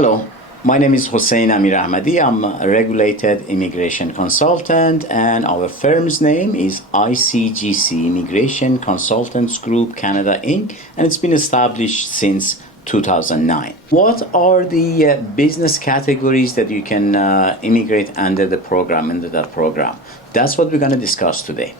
Hello, my name is Hossein Amir Ahmadi. I'm a regulated immigration consultant, and our firm's name is ICGC Immigration Consultants Group Canada Inc., and it's been established since 2009. What are the business categories that you can immigrate under the program, under that program? That's what we're going to discuss today.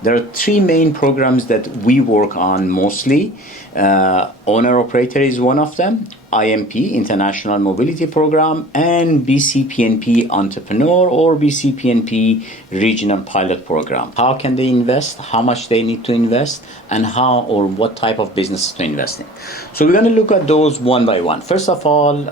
There are three main programs that we work on mostly. Owner-operator is one of them, IMP, International Mobility Program, and BCPNP Entrepreneur or BCPNP Regional Pilot Program. How can they invest, how much they need to invest, and how or what type of business to invest in. So we're going to look at those one by one. First of all,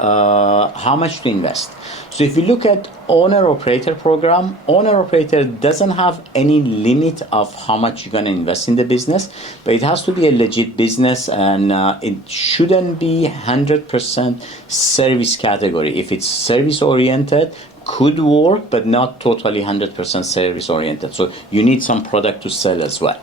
how much to invest. So if you look at owner-operator program, owner-operator doesn't have any limit of how much you're going to invest in the business, but it has to be a legit business, and it shouldn't be 100% service category. If it's service-oriented, could work, but not totally 100% service-oriented. So you need some product to sell as well.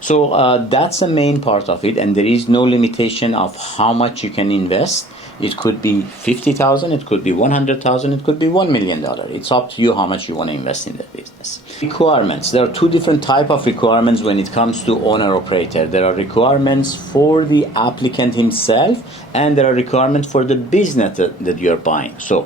So that's the main part of it, and there is no limitation of how much you can invest. It could be $50,000, it could be $100,000, it could be $1 million. It's up to you how much you want to invest in the business. Requirements. There are two different types of requirements when it comes to owner-operator. There are requirements for the applicant himself, and there are requirements for the business that you're buying. So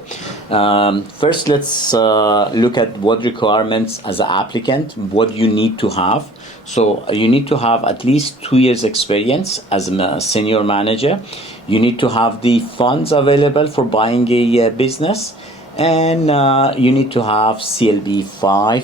first let's look at what requirements as an applicant, what you need to have. So you need to have at least 2 years experience as a senior manager. You need to have the funds available for buying a business, and you need to have CLB 5,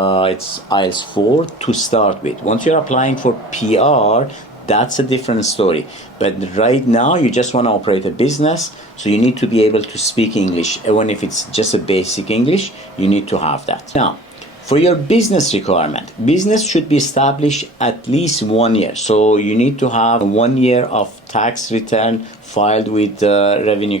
it's IELTS 4 to start with. Once you're applying for PR, that's a different story. But right now, you just want to operate a business, so you need to be able to speak English. Even if it's just a basic English, you need to have that. Now, for your business requirement, business should be established at least 1 year. So you need to have 1 year of tax return filed with Revenue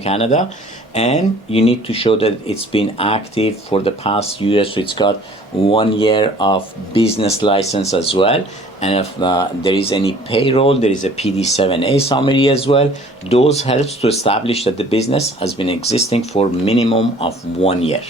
Canada, and you need to show that it's been active for the past year. So it's got 1 year of business license as well. And if there is any payroll, there is a PD7A summary as well. Those helps to establish that the business has been existing for minimum of 1 year.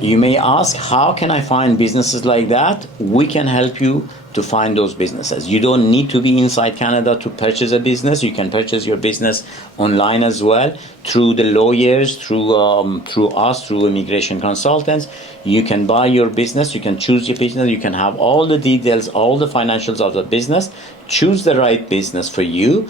You may ask, how can I find businesses like that? We can help you to find those businesses. You don't need to be inside Canada to purchase a business. You can purchase your business online as well, through the lawyers, through us, through immigration consultants. You can buy your business, you can choose your business, you can have all the details, all the financials of the business, choose the right business for you,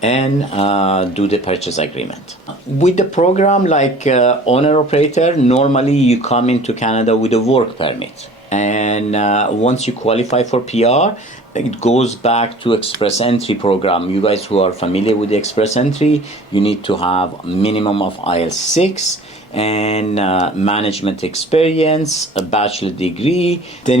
and do the purchase agreement. With the program like owner-operator, normally you come into Canada with a work permit. And once you qualify for PR, it goes back to Express Entry program. You guys who are familiar with the Express Entry, you need to have a minimum of IELTS 6 and management experience, a bachelor degree, then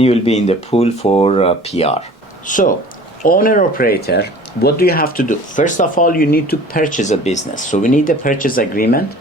you'll be in the pool for PR. So, owner-operator, what do you have to do? First of all, you need to purchase a business. So we need a purchase agreement.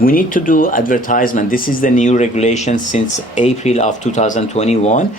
We need to do advertisement. This is the new regulation since April of 2021.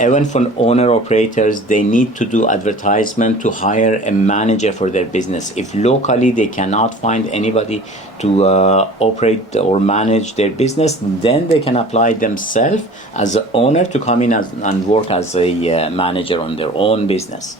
Even for owner-operators, they need to do advertisement to hire a manager for their business. If locally they cannot find anybody to operate or manage their business, then they can apply themselves as an owner to come in and work as a manager on their own business.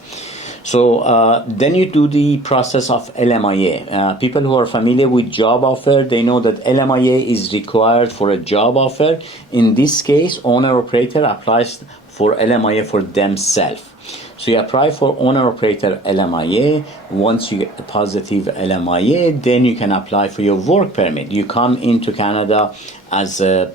So then you do the process of LMIA. People who are familiar with job offer, they know that LMIA is required for a job offer. In this case, owner-operator applies for LMIA for themselves. So you apply for owner-operator LMIA. Once you get a positive LMIA, then you can apply for your work permit. You come into Canada as a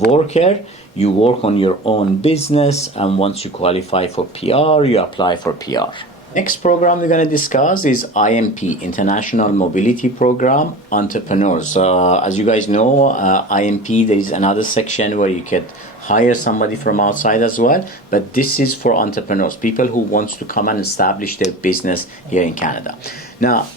worker. You work on your own business, and once you qualify for PR, you apply for PR. Next program we're going to discuss is IMP, International Mobility Program, Entrepreneurs. As you guys know, IMP, there is another section where you can hire somebody from outside as well, but this is for entrepreneurs, people who wants to come and establish their business here in Canada. Now,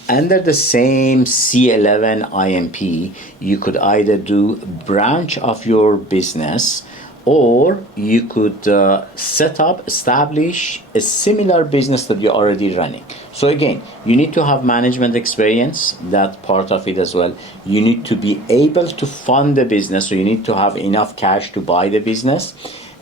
under the same C11 IMP, you could either do branch of your business or you could establish a similar business that you're already running. So again, you need to have management experience, that's part of it as well. You need to be able to fund the business, so you need to have enough cash to buy the business.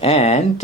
And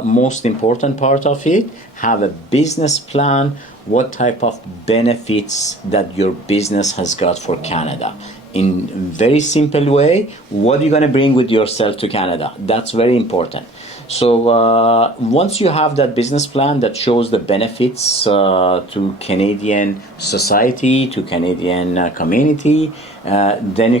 most important part of it, have a business plan, what type of benefits that your business has got for Canada. In very simple way, what are you going to bring with yourself to Canada? That's very important. So once you have that business plan that shows the benefits to Canadian society, to Canadian community, then you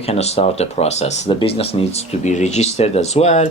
can start the process. The business needs to be registered as well.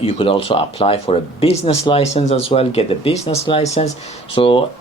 You could also apply for a business license as well, get a business license. So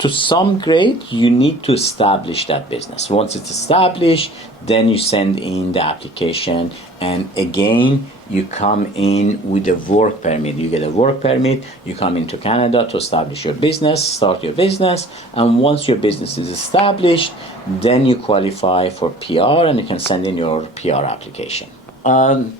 to some grade, you need to establish that business. Once it's established, then you send in the application, and again, you come in with a work permit. You get a work permit, you come into Canada to establish your business, start your business, and once your business is established, then you qualify for PR and you can send in your PR application.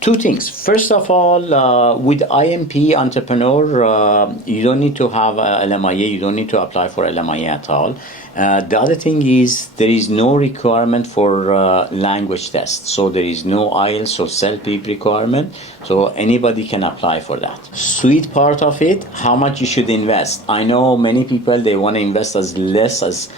Two things. First of all, with IMP Entrepreneur, you don't need to have a LMIA. You don't need to apply for LMIA at all. The other thing is there is no requirement for language tests. So there is no IELTS or CELPIP requirement. So anybody can apply for that. Sweet part of it, how much you should invest. I know many people, they want to invest as less as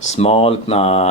small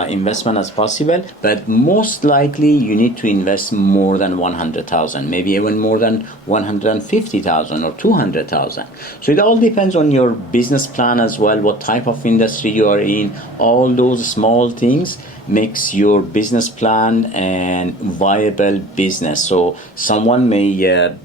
investment as possible, but most likely you need to invest more than 100,000, maybe even more than 150,000 or 200,000. So it all depends on your business plan as well, what type of industry you are in. All those small things makes your business plan and viable business. So someone may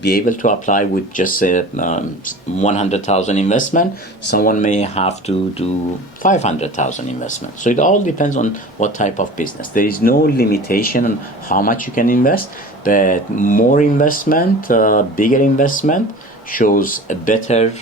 be able to apply with just a 100,000 investment. Someone may have to do 500,000 investment. So it all depends on what type of business. There is no limitation on how much you can invest, but more investment, bigger investment shows a better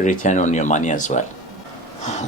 return on your money as well.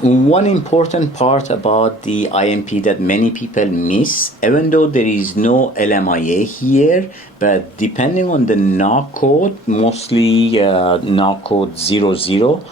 One important part about the IMP that many people miss, even though there is no LMIA here, but depending on the NOC code, mostly NOC code 00,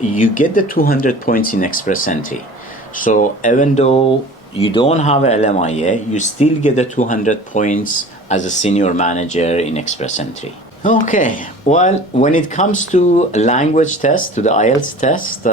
you get the 200 points in Express Entry. So even though you don't have a LMIA, you still get the 200 points as a senior manager in Express Entry. Okay, well, when it comes to language test, to the IELTS test,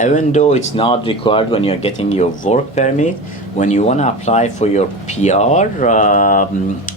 even though it's not required when you're getting your work permit, when you want to apply for your PR,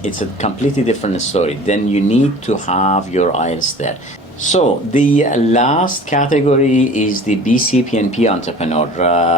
it's a completely different story. Then you need to have your IELTS there. So the last category is the BCPNP Entrepreneur.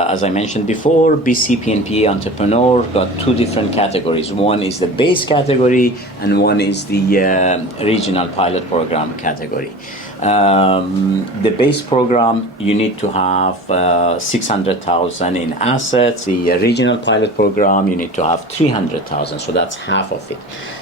As I mentioned before, BCPNP Entrepreneur got two different categories. One is the base category and one is the Regional Pilot Program category. The base program, you need to have 600,000 in assets. The Regional Pilot Program, you need to have 300,000, so that's half of it.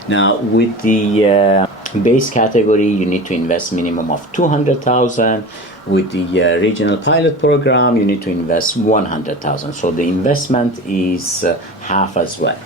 Now with the base category, you need to invest minimum of 200,000. With the Regional Pilot Program, you need to invest 100,000. So the investment is half as well.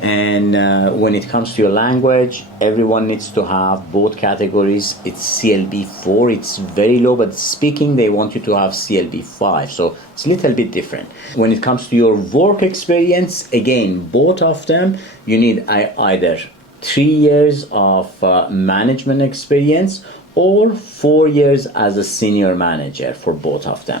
And when it comes to your language, everyone needs to have both categories. It's CLB 4, it's very low, but speaking, they want you to have CLB 5. So it's a little bit different. When it comes to your work experience, again, both of them, you need either 3 years of management experience or 4 years as a senior manager for both of them.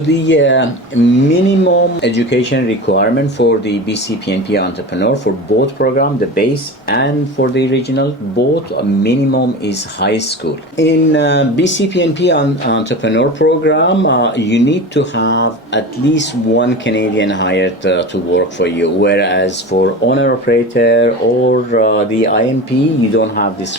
The minimum education requirement for the BCPNP Entrepreneur for both programs, the base and for the regional, both minimum is high school. In BCPNP Entrepreneur program, you need to have at least one Canadian hired to work for you, whereas for owner-operator or the IMP, you don't have this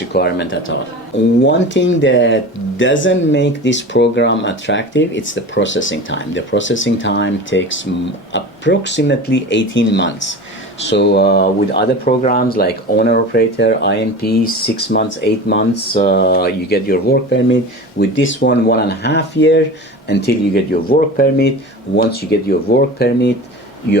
requirement at all. One thing that doesn't make this program attractive, it's the processing time. The processing time takes approximately 18 months. So with other programs like owner-operator, IMP, 6 months, 8 months, you get your work permit. With this one, 1.5 years until you get your work permit. Once you get your work permit, you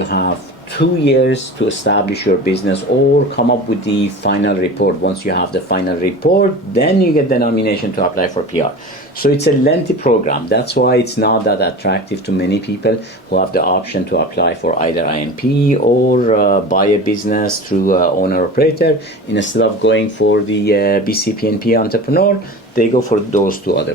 have 2 years to establish your business or come up with the final report. Once you have the final report, then you get the nomination to apply for PR. So it's a lengthy program. That's why it's not that attractive to many people who have the option to apply for either IMP or buy a business through owner-operator. Instead of going for the BCPNP Entrepreneur, they go for those two other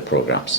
programs.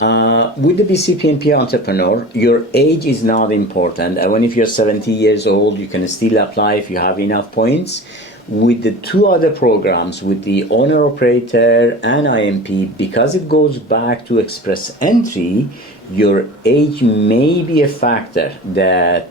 With the BCPNP Entrepreneur, your age is not important. Even if you're 70 years old, you can still apply if you have enough points. With the two other programs, with the owner-operator and IMP, because it goes back to express entry, your age may be a factor that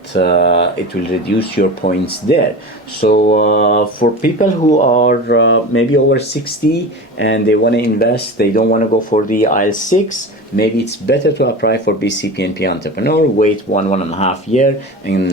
it will reduce your points there. So for people who are maybe over 60 and they want to invest, they don't want to go for the IELTS 6, maybe it's better to apply for BCPNP Entrepreneur, wait 1.5 years, and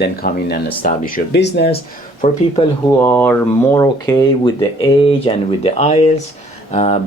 then come in and establish your business. For people who are more okay with the age and with the IELTS,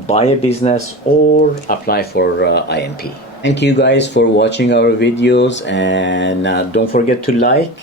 buy a business or apply for IMP. Thank you guys for watching our videos, and don't forget to like,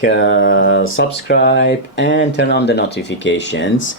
subscribe, and turn on the notifications.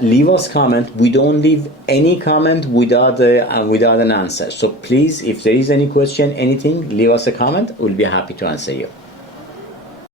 Leave us comment. We don't leave any comment without an answer. So please, if there is any question, anything, leave us a comment. We'll be happy to answer you.